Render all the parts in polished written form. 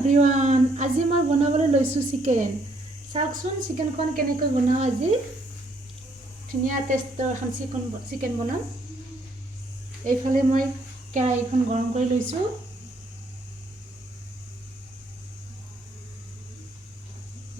Everyone, আজি মই বনাবলৈ লৈছোঁ চিকেন। চাওকচোন চিকেনখন কেনেকৈ বনাওঁ। আজি ধুনীয়া টেষ্টৰ এখন চিকেন বনাম। এইফালে মই কেৰাহীখন গৰম কৰি লৈছোঁ।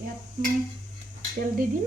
ইয়াত মই তেল দি দিম।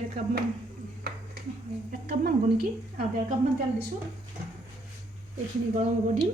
एक कप मान হ'ব নেকি, 1.5 কাপ মান তেল দিছোঁ। এইখিনি গৰম হ'ব দিম।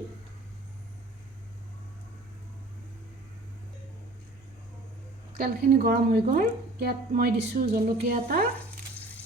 তেলখিনি গৰম হৈ গ'ল। ইয়াত মই দিছোঁ জলকীয়া এটা,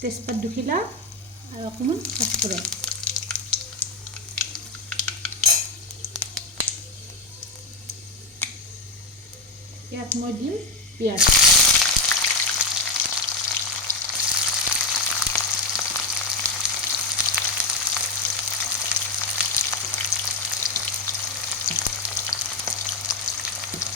তেজপাত দুখিলা আৰু অকণমান পাঁচফোৰণ। ইয়াত মই দিম পিঁয়াজ।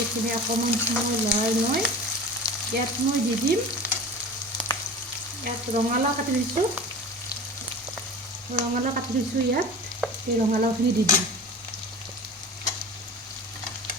এইখিনি অকণমান সময় লৰাই মই ইয়াত মই দি দিম, ইয়াত ৰঙালাও কাটি দিছোঁ। ইয়াত এই ৰঙালাওখিনি দি দিম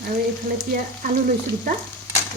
আৰু এইফালে আলু লৈছোঁ দুটা,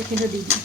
এইখিনি দি দিম।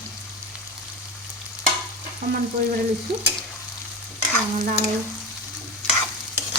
সমান পৰিমাণে লৈছোঁ ৰঙালাও আৰু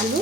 আলু।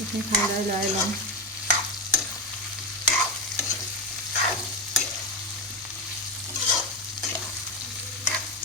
এইখিনি ভালদৰে লৰাই ল'ম।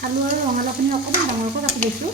আলু আৰু ৰঙালাওখিনি অকণমান ডাঙৰকৈ কাটি লৈছোঁ।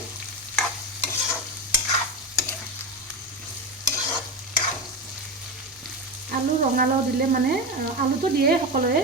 আলু ৰঙালাও দিলে মানে, আলুটো দিয়ে সকলোৱে,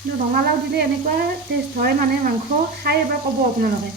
কিন্তু ৰঙালাও দিলে এনেকুৱা টেষ্ট হয় মানে মাংস খাই এবাৰ ক'ব আপোনালোকে,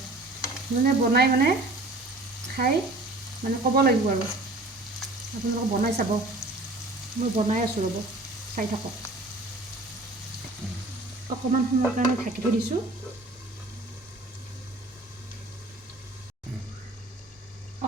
মানে বনাই মানে খাই মানে ক'ব লাগিব আৰু আপোনালোকে বনাই চাব। মই বনাই আছোঁ, ৰ'ব চাই থাকক। অকণমান সময়ৰ কাৰণে ঢাকি থৈ দিছোঁ।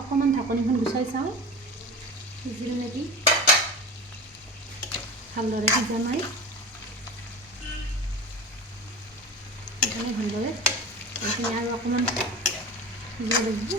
অকণমান ঢাকনিখন গুচাই চাওঁ সিজিল নেকি। ভালদৰে সিজা নাই, সেইকাৰণে ভালদৰে এইখিনি আৰু অকণমান সিজিব লাগিব।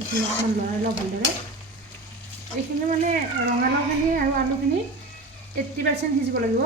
এইখিনি অকণমান লৰাই লওঁ ভালদৰে। এইখিনি মানে ৰঙালাওখিনি আৰু আলুখিনি 80% সিজিব লাগিব।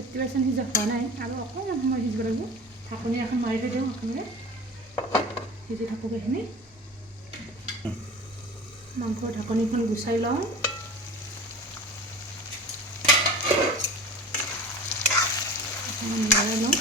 80% সিজা হোৱা নাই, আৰু অকণমান সময় সিজিব লাগিব। ঢাকনি এখন মাৰি থৈ দিওঁ, অকণমান সিজি থাকক এইখিনি। মাংসৰ ঢাকনিখন গুচাই লওঁ। অকণমান লৰাই লওঁ।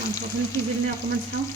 মাংসখিনি সিজিলে অকণমান চাওঁ,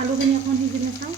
আলুখিনি অকণমান সিজিলে চাওঁ।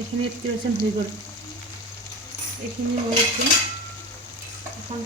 এইখিনি 80% হৈ গ'ল। এইখিনি মই এতিয়া এখন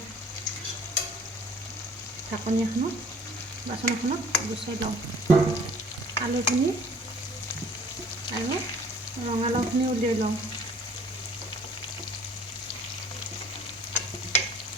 ঢাকনি এখনত, বাচন এখনত গুচাই লওঁ। আলুখিনি আৰু ৰঙালাওখিনি উলিয়াই লওঁ।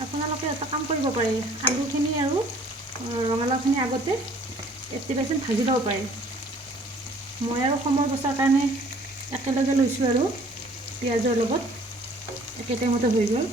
আপোনালোকে এটা কাম কৰিব পাৰে, আলুখিনি আৰু ৰঙালাওখিনি আগতে 80% ভাজি ল'ব পাৰে। মই আৰু সময় বচাৰ কাৰণে একেলগে লৈছোঁ আৰু পিঁয়াজৰ লগত একে টাইমতে হৈ গ'ল।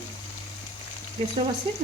গেছো বাছিল,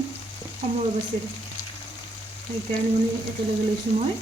সময়ো বাছিল, সেইকাৰণে মানে একেলগে লৈছোঁ মই।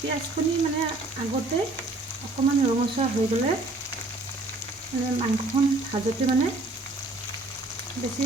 পিঁয়াজখিনি মানে আগতে অকণমান ৰঙচুৱা হৈ গ'লে মানে মাংসখন ভাজোঁতে মানে বেছি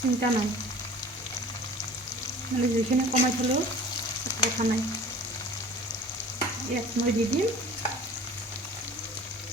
চিন্তা নাই, মানে যিখিনি কমাই থ'লেও একো কথা নাই। ইয়াত মই দি দিম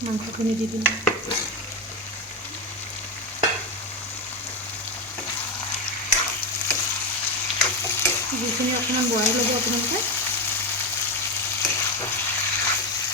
মাংসখিনি, দি দিম। যিখিনি অকণমান বঢ়াই ল'ব আপোনালোকে।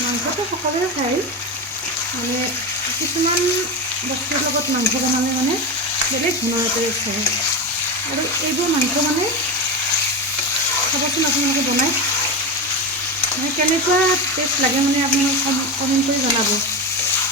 মাংসটো সকলোৱে খায়, মানে কিছুমান বস্তুৰ লগত মাংস বনালে মানে বেলেগ ধৰণৰ টেষ্ট হয়। আৰু এইবোৰ মাংস মানে চাবচোন আপোনালোকে বনাই মানে কেনেকুৱা টেষ্ট লাগে মানে আপোনালোকে কমেণ্ট কৰি জনাব।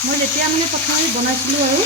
মই যেতিয়া মানে প্ৰথমে বনাইছিলোঁ আৰু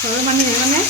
ঘৰৰ মানুহে মানে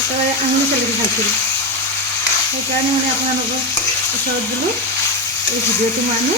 একেবাৰে আঙুলি চেলেকি খাইছিল। সেইকাৰণে মানে আপোনালোকৰ ওচৰত বোলো এই ভিডিঅ'টো মই আনো।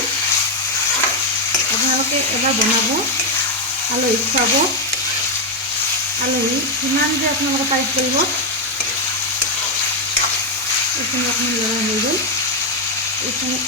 আপোনালোকে এবাৰ বনাব, আলহীক খুৱাব। আলহী কিমান যে আপোনালোকে তাৰিফ কৰিব। এইখিনি অকণমান লৰাই হৈ গ'ল। এইখিনি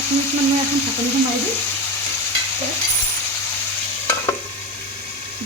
1 মিনিটমান মই এখন ঢাকনিখন মাৰি দিম।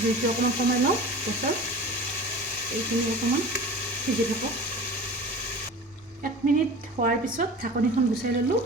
জুইটো অকণমান কমাই লওঁ গেছৰ। এইখিনি অকণমান সিজি থাকক। 1 মিনিট হোৱাৰ পিছত ঢাকনিখন গুচাই ল'লোঁ।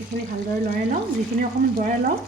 এইখিনি ভালদৰে লৰাই লওঁ। যিখিনি অকণমান বৰাই লওঁ।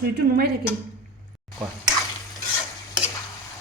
জুইটো নুমাই থাকিল।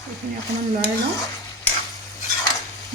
এইখিনি অকণমান লৰাই লওঁ।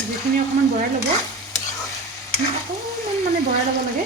যিখিনি অকণমান বৰাই ল'ব অকণমান মানে বৰাই ল'ব লাগে।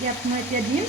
ইয়াত মই এতিয়া দিম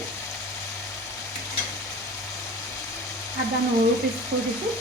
আদা নহৰু পেষ্ট কৰি দিছোঁ,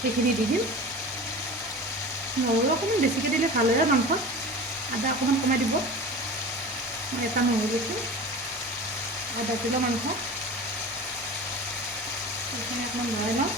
সেইখিনি দি দিম। নহৰু অকণমান বেছিকৈ দিলে ভাল হয় মাংসত। আদা অকণমান কমাই দিব। মই এটা নহৰু দিছোঁ, 1/2 কিলো মাংস। এইখিনি অকণমান লৰাই লওঁ।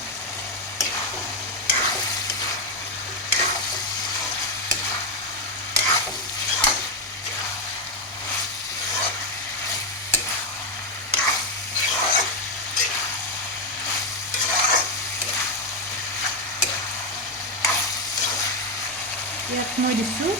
ইয়াত মই দিছোঁ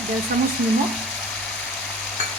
1.5 চামুচ নিমখ।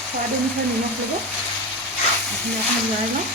সোৱাদ অনুসাৰে নিমখ ল'ব। এইখিনি অকণমান লৰাই লওঁ।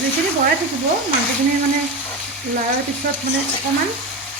জুইখিনি বঢ়াই থাকিব। মাংসখিনি মানে লৰাৰ পিছত মানে অকণমান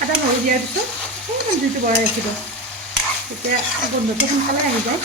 আদা নহৰু দিয়াৰ পিছত অকণমান জুইটো বঢ়াই ৰাখিব। তেতিয়া গোন্ধটো সোনকালে আহি যায়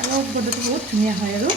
আৰু গোন্ধটো বহুত ধুনীয়া হয়। আৰু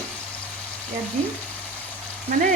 ইয়াত দিম মানে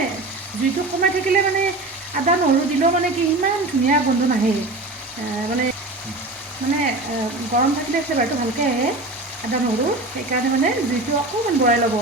জুইটো কমাই থাকিলে মানে আদা নহৰু দিলেও মানে কি ইমান ধুনীয়া গোন্ধ নাহে। মানে গৰম থাকিলে ফ্লেভাৰটো ভালকৈ আহে আদা নহৰু। সেইকাৰণে মানে জুইটো অকণমান বঢ়াই ল'ব।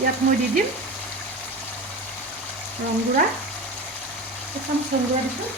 ইয়াত মই দি দিম ৰংগুড়া, 1 চামুচ ৰংগুড়া দিছোঁ।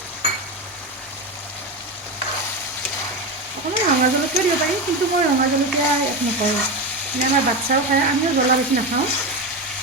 অকণমান ৰঙা জলকীয়া দিব পাৰি, কিন্তু মই ৰঙা জলকীয়া ইয়াত নকৰোঁ। মানে আমাৰ বাচ্ছাও খায়, আমিও জ্বলা বেছি নাখাওঁ।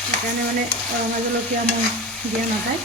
সেইকাৰণে মানে ৰঙা জলকীয়া মই দিয়া নাযায়।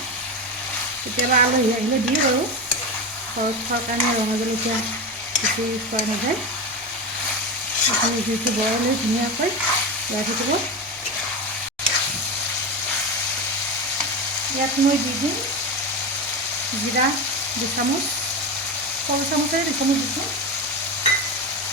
কেতিয়াবা আলহী আহিলে দিওঁ আৰু ঘৰত খোৱাৰ কাৰণে ৰঙা জলকীয়া বেছি খোৱা নাযায়। আপুনি জুইটো বঢ়াই লৈ ধুনীয়াকৈ লৰাই থাকিব। ইয়াত মই দি দিম জিৰা 2 চামুচ, সৰু চামুচেৰে 2 চামুচ দিছোঁ,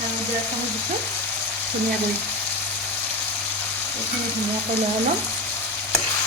আৰু 1.5 চামুচ দিছোঁ ধনিয়া গুড়ি। এইখিনি ধুনীয়াকৈ লৰাই ল'ম।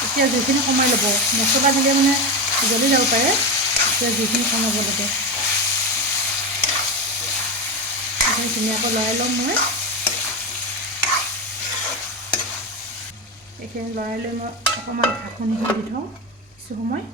এতিয়া জুইখিনি কমাই ল'ব। মছলা দিলে মানে জ্বলি যাব পাৰে। এতিয়া জুইখিনি কমাব লাগে। এইখিনি ধুনীয়াকৈ লৰাই ল'ম মই। এইখিনি লৰাই লৈ মই অকণমান ঢাকনিখন দি থওঁ কিছু সময়।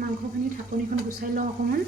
মাংসখিনি ঢাকনিখন গুচাই লওঁ অকণমান।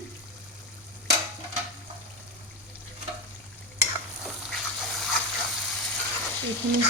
এইখিনি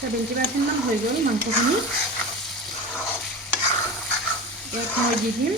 70% হৈ গ'ল মাংসখিনি। ইয়াত মই দি দিম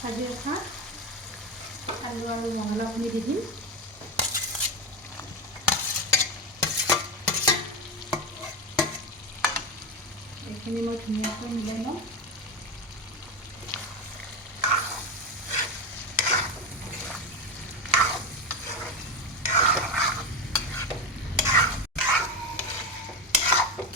ভাজি ৰখা আলু আৰু ৰঙালাওখিনি দি দিম। এইখিনি মই ধুনীয়াকৈ মিলাই লওঁ।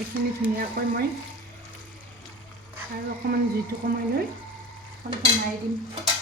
এইখিনি ধুনীয়াকৈ মই আৰু অকণমান জুইটো কমাই লৈ অকণমান মাৰি দিম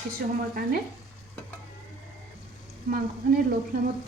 কিছু সময়ৰ কাৰণে। মাংসখিনি ল' ফ্লেমত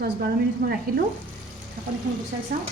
10-12 মিনিট মই ৰাখিলোঁ। ঢাকনিখন গুচাই চাওঁ।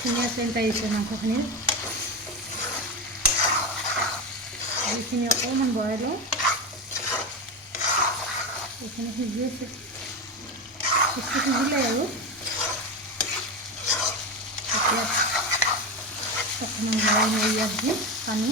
ধুনীয়া চেণ্ট আহিছে মাংসখিনিৰ। জুইখিনি অকণমান বঢ়াই লওঁ। এইখিনি সিজি আছে, সিজিলে আৰু ইয়াত অকণমান লৰাই লৈ ইয়াত দিম পানী।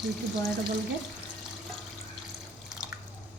জুইটো বঢ়াই ল'ব লাগে।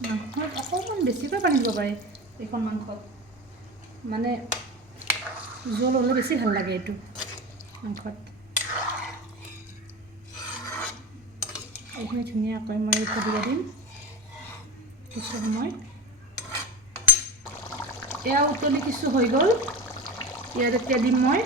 মাংসত অকণমান বেছিকৈ পানী দিব পাৰে এইখন মাংসত, মানে জোল হ'লে বেছি ভাল লাগে এইটো মাংসত। এইখিনি ধুনীয়াকৈ মই উতলিব দিম কিছু সময়। এয়া উতলি কিছু হৈ গ'ল। ইয়াত এতিয়া দিম মই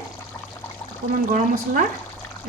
অকণমান গৰম মছলা,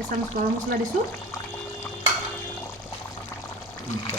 এচামুচ গৰম মছলা দিছোঁ।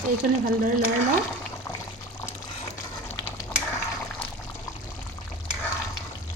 এইখিনি ভালদৰে লৰাই লওঁ।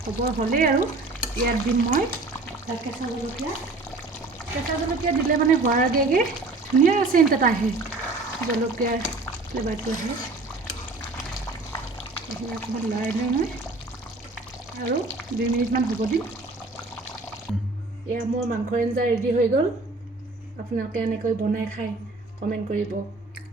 হ'ব হ'লেই আৰু ইয়াত দিম মই কেঁচা জলকীয়া। কেঁচা জলকীয়া দিলে মানে হোৱাৰ আগে আগে ধুনীয়া চেণ্ট এটা আহে, জলকীয়াৰ ফ্লেভাৰটো আহে। এইখিনি অকণমান লৰাই লৈ মই আৰু 2 মিনিটমান হ'ব দিম। এয়া মোৰ মাংসৰ আঞ্জা ৰেডি হৈ গ'ল। আপোনালোকে এনেকৈ বনাই খাই কমেণ্ট কৰিব,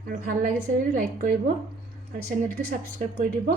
আৰু ভাল লাগিছে যদি লাইক কৰিব, আৰু চেনেলটো ছাবস্ক্ৰাইব কৰি দিব,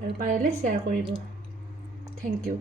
আৰু পাৰিলে শ্বেয়াৰ কৰিব। Thank U.